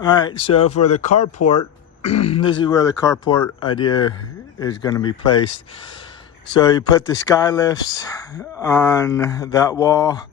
All right, so for the carport, this is where the carport idea is going to be placed. So you put the sky lifts on that wall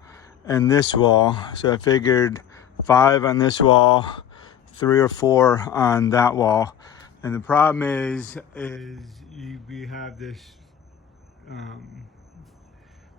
and this wall. So I figured 5 on this wall, 3 or 4 on that wall. And the problem is we have this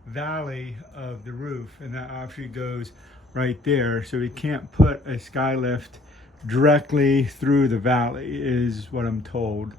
valley of the roof, and that actually goes right there. So we can't put a sky lift directly through the valley, is what I'm told,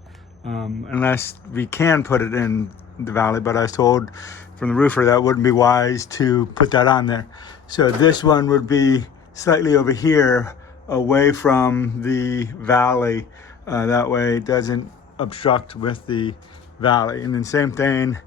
unless we can put it in the valley. But I was told from the roofer that wouldn't be wise to put that on there. So this one would be slightly over here, away from the valley. That way it doesn't obstruct with the valley. And then same thing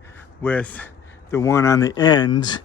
with the one on the ends.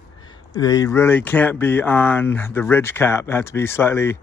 They really can't be on the ridge cap. It has to be slightly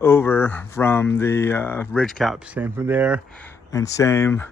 over from the ridge cap. Same from there, and same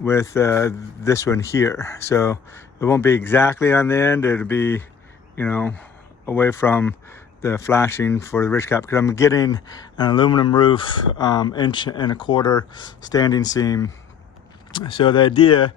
with this one here. So it won't be exactly on the end. It'll be, you know, away from the flashing for the ridge cap, because I'm getting an aluminum roof, 1.25 inch standing seam. So the idea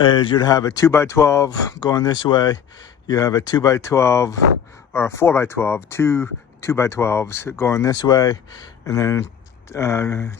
is you'd have a 2x12 going this way. You have a 2x12 or a 4x12, two 2x12s going this way, and then a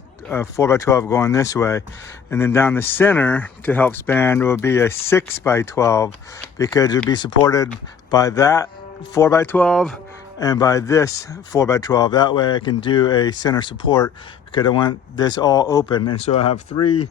4x12 going this way. And then down the center to help span will be a 6x12, because it would be supported by that 4x12 and by this 4x12. That way I can do a center support, because I want this all open. And so I have 3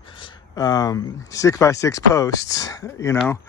6x6 posts, you know,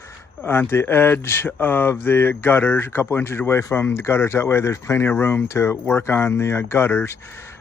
on the edge of the gutters, a couple inches away from the gutters. That way there's plenty of room to work on the gutters.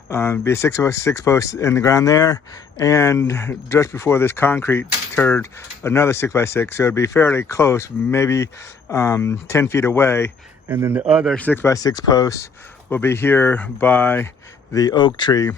Be a 6x6 post in the ground there, and just before this concrete turned, another 6x6. So it'd be fairly close, maybe 10 feet away. And then the other 6x6 posts will be here by the oak tree,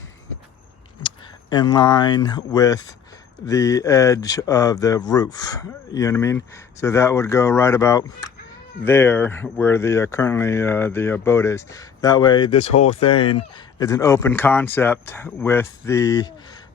in line with the edge of the roof. You know what I mean? So that would go right about there where the currently the boat is. That way this whole thing is an open concept with the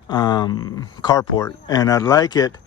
carport. And I'd like it,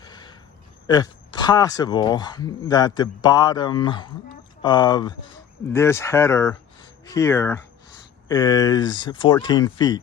if possible, that the bottom of this header here is 14 feet.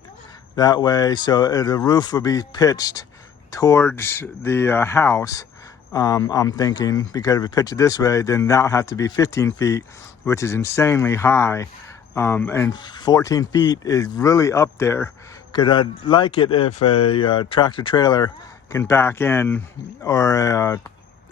That way, so the roof will be pitched towards the house. I'm thinking, because if we pitch it this way, then that'll have to be 15 feet, which is insanely high. And 14 feet is really up there, because I'd like it if a tractor trailer can back in, or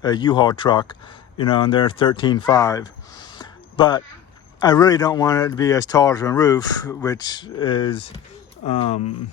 a U-Haul truck, you know, and they're 13.5. But I really don't want it to be as tall as my roof, which is not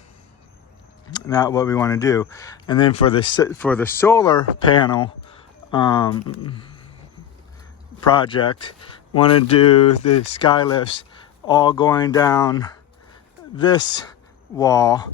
what we want to do. And then for the solar panel project, want to do the sky lifts all going down this wall,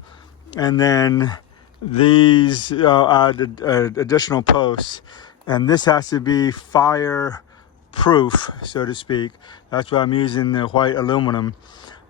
and then these additional posts. And this has to be fire proof, so to speak. That's why I'm using the white aluminum.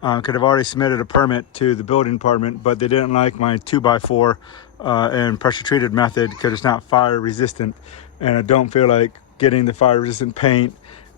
Could have already submitted a permit to the building department, but they didn't like my 2x4 and pressure treated method, because it's not fire resistant, and I don't feel like getting the fire resistant paint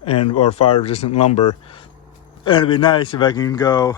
and or fire resistant lumber. And it'd be nice if I can go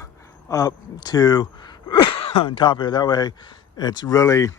up to on top of it. That way it's really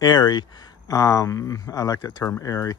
airy. I like that term, airy.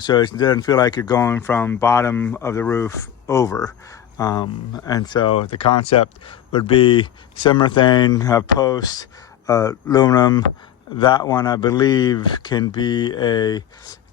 So it doesn't feel like you're going from bottom of the roof over. And so the concept would be similar thing, have posts, aluminum. That one I believe can be a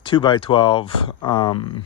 2x12,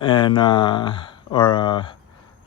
and or a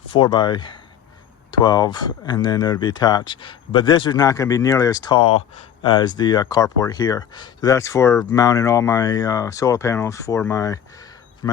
4x12, and then it would be attached. But this is not going to be nearly as tall as the carport here. So that's for mounting all my solar panels for my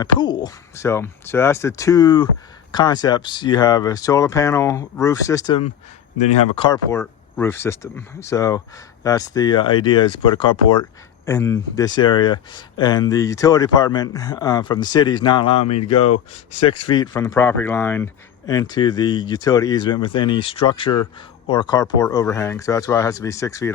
pool. So that's the 2 concepts. You have a solar panel roof system, and then you have a carport roof system. So that's the idea, is to put a carport in this area. And the utility department from the city is not allowing me to go 6 feet from the property line into the utility easement with any structure or a carport overhang. So that's why it has to be 6 feet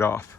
off.